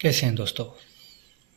कैसे हैं दोस्तों।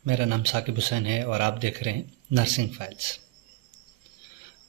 मेरा नाम साकिब हुसैन है और आप देख रहे हैं नर्सिंग फाइल्स।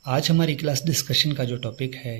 आज हमारी क्लास डिस्कशन का जो टॉपिक है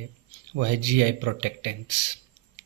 वो है जीआई प्रोटेक्टेंट्स,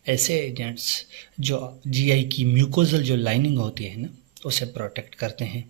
ऐसे एजेंट्स जो जीआई की म्यूकोजल जो लाइनिंग होती है ना उसे प्रोटेक्ट करते हैं।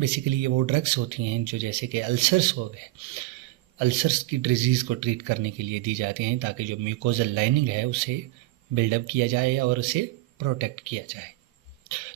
बेसिकली ये वो ड्रग्स होती हैं जो जैसे कि अल्सर्स हो गए, अल्सर्स की डिजीज़ को ट्रीट करने के लिए दी जाती हैं ताकि जो म्यूकोजल लाइनिंग है उसे बिल्डअप किया जाए और उसे प्रोटेक्ट किया जाए।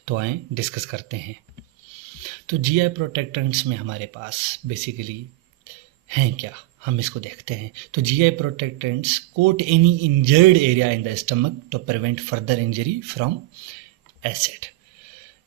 तो आएँ डिस्कस करते हैं। तो जीआई प्रोटेक्टेंट्स में हमारे पास बेसिकली हैं क्या, हम इसको देखते हैं। तो GI protectants coat any injured area in the stomach to prevent further injury from acid.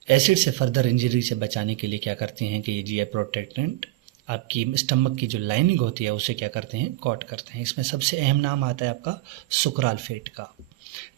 Acid से फर्दर इंजरी से बचाने के लिए क्या करते हैं कि ये जीआई प्रोटेक्टेंट आपकी स्टमक की जो लाइनिंग होती है उसे क्या करते हैं, कोट करते हैं। इसमें सबसे अहम नाम आता है आपका सुक्रालफेट का,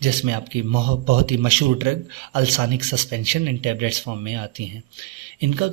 जिसमें आपकी बहुत ही मशहूर ड्रग अल्सानिक सस्पेंशन इन टैबलेट्स फॉर्म में आती हैं। इनका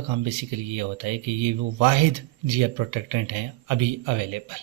काम बेसिकली ये होता है कि ये वो वाहिद जीआई प्रोटेक्टेंट हैं अभी अवेलेबल।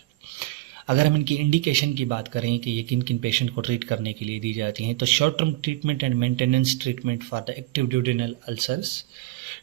अगर हम इनकी इंडिकेशन की बात करें कि ये किन किन पेशेंट को ट्रीट करने के लिए दी जाती हैं, तो short term treatment and maintenance treatment for the active duodenal ulcers,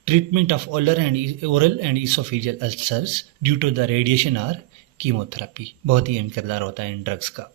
treatment of oral and oesophageal ulcers due to the radiation और कीमोथेरेपी। बहुत ही अहम किरदार होता है इन ड्रग्स का।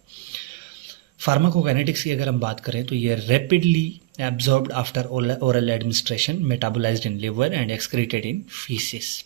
फार्माकोकाइनेटिक्स की अगर हम बात करें तो ये rapidly absorbed after oral administration, metabolised in liver and excreted in faeces.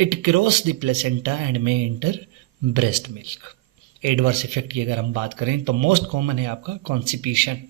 It cross the placenta and may enter breast milk. Adverse effect की अगर हम बात करें तो मोस्ट कॉमन है आपका कॉन्स्टिपेशन,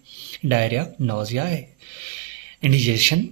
डायरिया, नोजिया है, indigestion,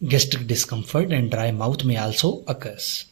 gastric discomfort and dry mouth में also occurs.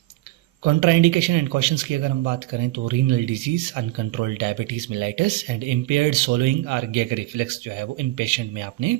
Contraindication and cautions की अगर हम बात करें तो renal disease, uncontrolled diabetes mellitus and impaired swallowing और गैग रिफ्लेक्स जो है वो इन पेशेंट में आपने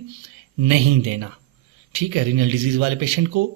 नहीं देना। ठीक है, रीनल डिजीज वाले पेशेंट को,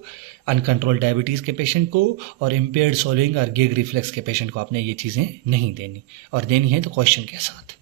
अनकंट्रोल्ड डायबिटीज़ के पेशेंट को और इम्पेयर्ड सोलोइंग और गैग रिफ्लेक्स के पेशेंट को आपने ये चीज़ें नहीं देनी, और देनी है तो क्वेश्चन के साथ।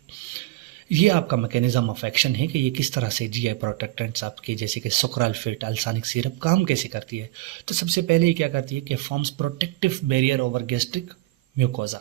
ये आपका मैकेनिज्म ऑफ एक्शन है कि ये किस तरह से जीआई प्रोटेक्टेंट्स आपके जैसे कि सुक्रालफेट, अल्सानिक सिरप काम कैसे करती है। तो सबसे पहले ये क्या करती है कि forms protective barrier over gastric mucosa,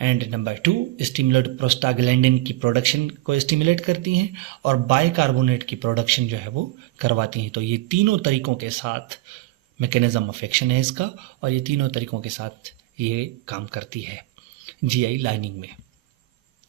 and number 2 stimulate prostaglandin की प्रोडक्शन को स्टिमुलेट करती हैं और बाइकार्बोनेट की प्रोडक्शन जो है वो करवाती हैं। तो ये तीनों तरीकों के साथ मैकेनिज्म ऑफ एक्शन है इसका, और ये तीनों तरीकों के साथ ये काम करती है जीआई लाइनिंग में।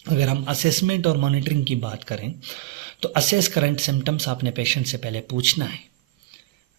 अगर हम असेसमेंट और मॉनिटरिंग की बात करें तो असेस करंट सिम्टम्स आपने पेशेंट से पहले पूछना है।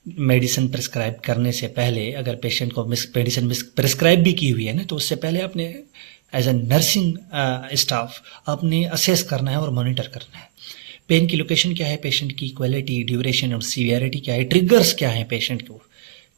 मेडिसिन प्रिस्क्राइब करने से पहले अगर पेशेंट को मेडिसिन प्रिस्क्राइब भी की हुई है ना, तो उससे पहले आपने एज ए नर्सिंग स्टाफ आपने असेस करना है और मॉनिटर करना है। पेन की लोकेशन क्या है, पेशेंट की क्वालिटी, ड्यूरेशन और सीवियरिटी क्या है, ट्रिगर्स क्या है, पेशेंट को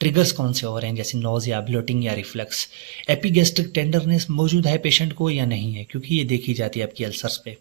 ट्रिगर्स कौन से हो रहे हैं जैसे नोजिया, ब्लोटिंग या रिफ्लक्स, एपिगैस्ट्रिक टेंडरनेस मौजूद है पेशेंट को या नहीं है, क्योंकि ये देखी जाती है आपकी अल्सर्स पे।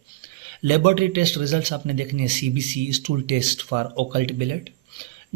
लेबोरेटरी टेस्ट रिजल्ट्स आपने देखने हैं, CBC, stool test for occult blood.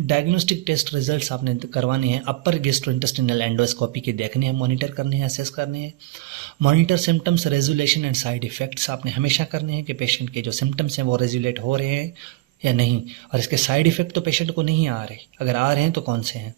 Diagnostic test results आपने करवाने हैं, अपर गेस्ट्रोइंटेस्टिनल एंडोस्कोपी के देखने हैं, मॉनिटर करने हैं, असेस करने हैं। Monitor symptoms, resolution and side effects आपने हमेशा करने हैं कि पेशेंट के जो सिम्टम्स हैं वो रेजुलेट हो रहे हैं या नहीं, और इसके साइड इफेक्ट तो पेशेंट को नहीं आ रहे, अगर आ रहे हैं तो कौन से हैं।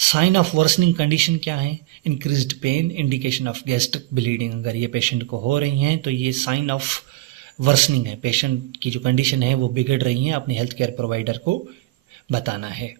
साइन ऑफ वर्सनिंग कंडीशन क्या है, increased pain, indication of gastric bleeding, अगर ये पेशेंट को हो रही हैं तो ये साइन ऑफ वर्सनिंग है, पेशेंट की जो कंडीशन है वो बिगड़ रही है, अपने हेल्थ केयर प्रोवाइडर को बताना है।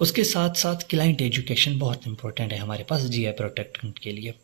उसके साथ साथ क्लाइंट एजुकेशन बहुत इंपॉर्टेंट है हमारे पास जीआई प्रोटेक्टेंट के लिए।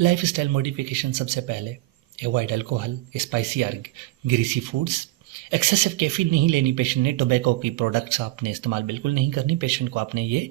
लाइफ स्टाइल मॉडिफिकेशन सबसे पहले, अवॉइड अल्कोहल, स्पाइसी और ग्रीसी फूड्स, एक्सेसिव कैफीन नहीं लेनी पेशेंट ने, टोबैको की प्रोडक्ट्स आपने इस्तेमाल बिल्कुल नहीं करनी, पेशेंट को आपने ये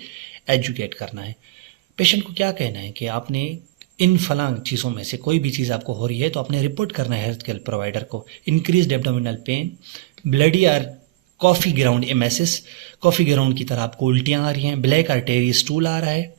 एजुकेट करना है। पेशेंट को क्या कहना है कि आपने इन फलांग चीज़ों में से कोई भी चीज़ आपको हो रही है तो आपने रिपोर्ट करना है हेल्थ केयर प्रोवाइडर को। इंक्रीज एब्डोमिनल पेन, ब्लडी और coffee ground emesis, coffee ground की तरह आपको उल्टियाँ आ रही हैं, ब्लैक आर्टेरी स्टूल आ रहा है,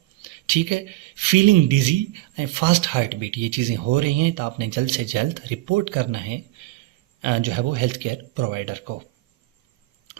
ठीक है, feeling dizzy and fast heart beat, ये चीज़ें हो रही हैं तो आपने जल्द से जल्द रिपोर्ट करना है जो है वो हेल्थ केयर प्रोवाइडर को।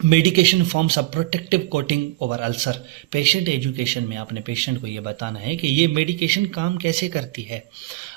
Medication forms of protective coating over ulcer, patient education में आपने पेशेंट को ये बताना है कि ये मेडिकेशन काम कैसे करती है,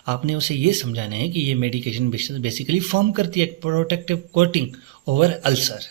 आपने उसे ये समझाना है कि ये मेडिकेशन बेसिकली फॉर्म करती है protective coating over ulcer.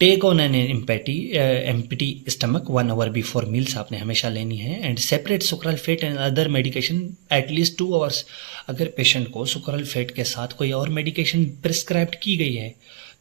Take on an empty stomach 1 hour before meals आपने हमेशा लेनी है, and separate sucralfate and other medication at least 2 hours. अगर पेशेंट को सुक्रालफेट के साथ कोई और मेडिकेशन प्रिस्क्राइब की गई है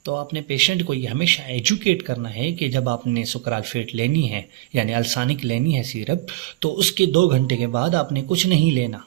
तो आपने पेशेंट को ये हमेशा एजुकेट करना है कि जब आपने सुकरालफेट लेनी है यानी अल्सानिक लेनी है सिरप, तो उसके 2 घंटे के बाद आपने कुछ नहीं लेना,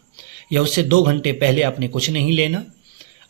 या उससे 2 घंटे पहले आपने कुछ नहीं लेना।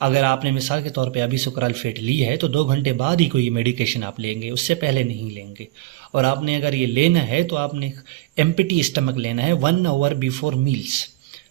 अगर आपने मिसाल के तौर पे अभी सुकरालफेट ली है तो 2 घंटे बाद ही कोई मेडिकेशन आप लेंगे, उससे पहले नहीं लेंगे। और आपने अगर ये लेना है तो आपने एम्प्टी स्टमक लेना है 1 hour before meals.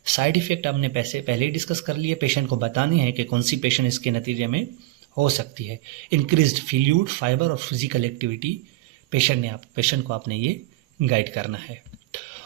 Side effect आपने पहले ही डिस्कस कर लिए, पेशेंट को बताने हैं कि कौन सी पेशेंट इसके नतीजे में हो सकती है। इंक्रीज्ड फ्लूइड, फाइबर और फिजिकल एक्टिविटी पेशेंट को आपने ये गाइड करना है।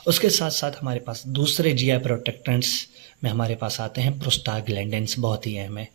उसके साथ साथ हमारे पास दूसरे जीआई प्रोटेक्टेंट्स में हमारे पास आते हैं प्रोस्टाग्लैंडिन्स, बहुत ही अहम है।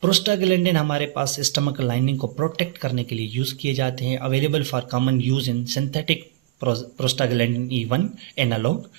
प्रोस्टाग्लैंडिन हमारे पास स्टमक लाइनिंग को प्रोटेक्ट करने के लिए यूज़ किए जाते हैं। Available for common use in synthetic prostaglandin E1 analogue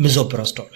misoprostol.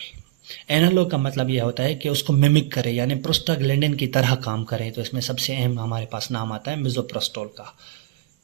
Analogue का मतलब यह होता है कि उसको मिमिक करे, यानी प्रोस्टाग्लैंडिन की तरह काम करे। तो इसमें सबसे अहम हमारे पास नाम आता है मिज़ोप्रोस्टोल का।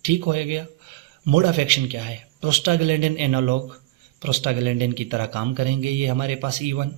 ठीक हो गया। मोड ऑफ एक्शन क्या है? प्रोस्टाग्लैंडिन एनालॉग प्रोस्टाग्लैंडिन की तरह काम करेंगे ये हमारे पास E1।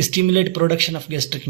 Stimulate production of gastric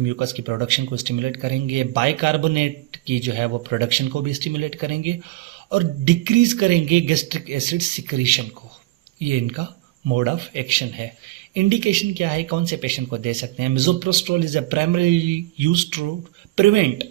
mucus की प्रोडक्शन को स्टिमुलेट करेंगे। बाइकार्बोनेट की जो है वो प्रोडक्शन को भी स्टिमुलेट करेंगे और डिक्रीज करेंगे गैस्ट्रिक एसिड सिक्रीशन को। ये इनका मोड ऑफ एक्शन है। इंडिकेशन क्या है, कौन से पेशेंट को दे सकते हैं? Misoprostol is primarily used to prevent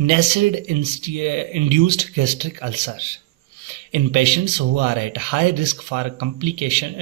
NSAID induced gastric ulcer in patients who are at high risk for complication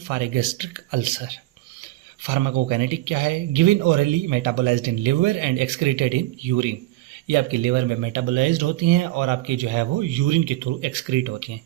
for a gastric ulcer. Pharmacokinetic क्या है? Given orally, metabolised in liver and excreted in urine. ये आपके liver में metabolised होती हैं और आपकी जो है वो यूरिन के थ्रू एक्सक्रीट होती हैं।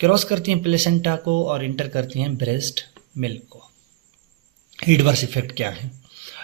क्रॉस करती हैं प्लेसेंटा को और इंटर करती हैं ब्रेस्ट मिल्क को। एडवर्स इफेक्ट क्या है?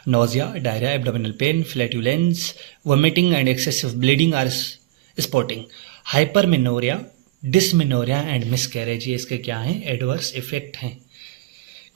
Nausea, diarrhoea, abdominal pain, flatulence, vomiting and excessive bleeding or spotting, hypermenorrhoea, dysmenorrhoea and miscarriage. ये इसके क्या हैं? एडवर्स इफेक्ट हैं।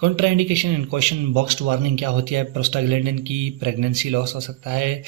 Contraindication and question boxed warning क्या होती है प्रोस्टाग्लैंडिन की? प्रेगनेंसी लॉस हो सकता है,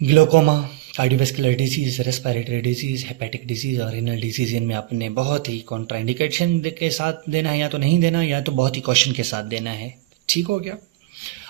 glaucoma, cardiovascular disease, respiratory disease, hepatic disease और रीनल डिजीज। इनमें आपने बहुत ही कॉन्ट्राइंडिकेशन के साथ देना है, या तो नहीं देना, या तो बहुत ही क्वेश्चन के साथ देना है। ठीक हो गया।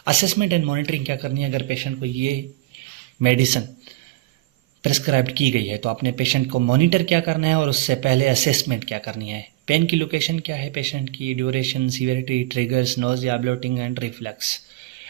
असेसमेंट एंड मॉनिटरिंग क्या करनी है? अगर पेशेंट को ये मेडिसिन प्रिस्क्राइब्ड की गई है तो आपने पेशेंट को मॉनिटर क्या करना है और उससे पहले असेसमेंट क्या करनी है? पेन की लोकेशन क्या है पेशेंट की, duration, severity, triggers, nausea, bloating and reflux,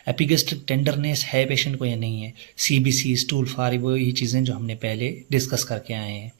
epigastric tenderness है पेशेंट को या नहीं है, CBC, स्टूल फार, वो ये चीज़ें जो हमने पहले डिस्कस करके आए हैं।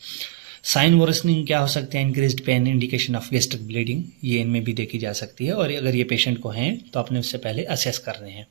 साइन वर्सनिंग क्या हो सकते हैं? Increased pain, indication of gastric bleeding, ये इनमें भी देखी जा सकती है। और अगर ये पेशेंट को हैं तो आपने उससे पहले असेस करने हैं।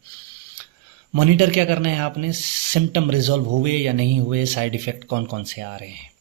मॉनिटर क्या करना है आपने? सिम्टम रिजॉल्व हुए या नहीं हुए, साइड इफ़ेक्ट कौन कौन से आ रहे हैं।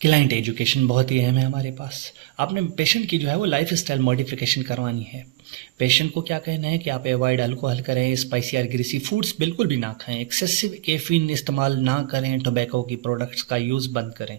क्लाइंट एजुकेशन बहुत ही अहम है हमारे पास। आपने पेशेंट की जो है वो लाइफ स्टाइल मॉडिफिकेशन करवानी है। पेशेंट को क्या कहना है कि आप अवॉइड अल्कोहल करें, स्पाइसी और ग्रीसी फूड्स बिल्कुल भी ना खाएं, एक्सेसिव कैफीन इस्तेमाल ना करें, टोबैको की प्रोडक्ट्स का यूज़ बंद करें।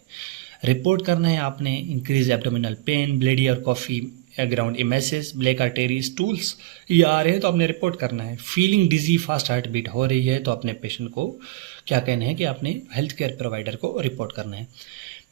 रिपोर्ट करना है आपने इंक्रीज एब्डोमिनल पेन, ब्लीडी और coffee ground emesis, black tarry, stools ये आ रहे हैं तो आपने रिपोर्ट करना है। Feeling dizzy, fast heart beat हो रही है तो अपने पेशेंट को क्या कहना है कि आपने हेल्थ केयर प्रोवाइडर को रिपोर्ट करना है।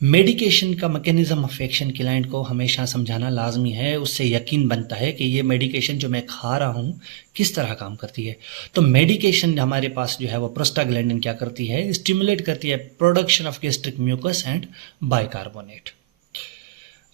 मेडिकेशन का मैकेनिज्म ऑफ एक्शन क्लाइंट को हमेशा समझाना लाजमी है, उससे यकीन बनता है कि ये मेडिकेशन जो मैं खा रहा हूँ किस तरह काम करती है। तो मेडिकेशन हमारे पास जो है वो प्रोस्टाग्लैंडिन क्या करती है? स्टिमुलेट करती है production of gastric mucus and bicarbonate.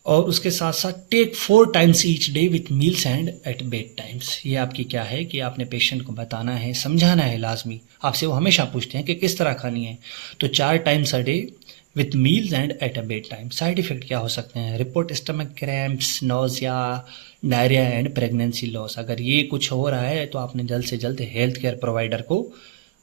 और उसके साथ साथ take 4 times each day with meals and at bed times. ये आपकी क्या है कि आपने पेशेंट को बताना है, समझाना है लाजमी। आपसे वो हमेशा पूछते हैं कि किस तरह खानी है, तो 4 times a day with meals and at a bed time. Side effect क्या हो सकते हैं? Report stomach cramps, nausea, diarrhoea and pregnancy loss. अगर ये कुछ हो रहा है तो आपने जल्द से जल्द हेल्थ केयर प्रोवाइडर को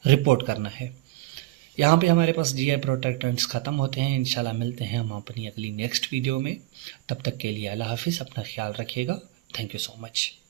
रिपोर्ट करना है। यहाँ पे हमारे पास GI प्रोटेक्टेंट्स ख़त्म होते हैं। इंशाल्लाह मिलते हैं हम अपनी अगली नेक्स्ट वीडियो में। तब तक के लिए अल्लाह हाफिज़, अपना ख्याल रखिएगा। Thank you so much.